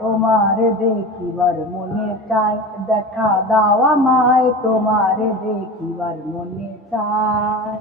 তোমারে দেখিবার মনে চায়, দেখা দাও আমায়, তোমারে দেখিবার মনে চায়।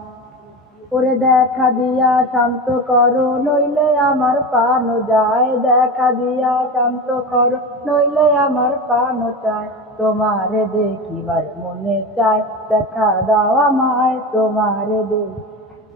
ওরে দেখা দিয়া শান্ত করো, নইলে আমার প্রাণ যায়। দেখা দিয়া শান্ত করো, নইলে আমার প্রাণ চায়। তোমারে দেখিবার মনে চায়, দেখা দাও আমায়, তোমারে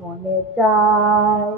মনে চায়।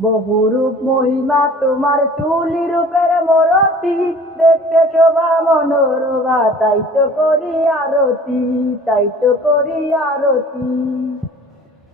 বহুরূপ মহিমা তোমার, চুলি রূপের মরতি, দেখতে শোভা মনোরমা, তাই তো করি আরতি, তাই তো করি আরতি।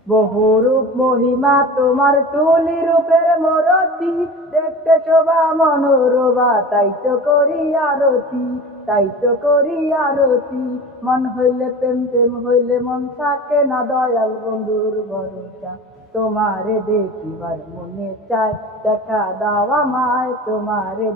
বহুরূপ মহিমা তোমার, চুলি রূপের মরতি, দেখতে শোভা মনোরমা, তাই তো করি আরতি, তাই তো করি আরতি। মন হইলে প্রেম, প্রেম হইলে মন থাকে না, দয়াল বন্ধুর ভরসা। তোমারে দেখিবার মনে চায়, দেখা দাও আমায়, তোমারে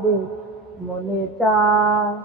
মনে চায়।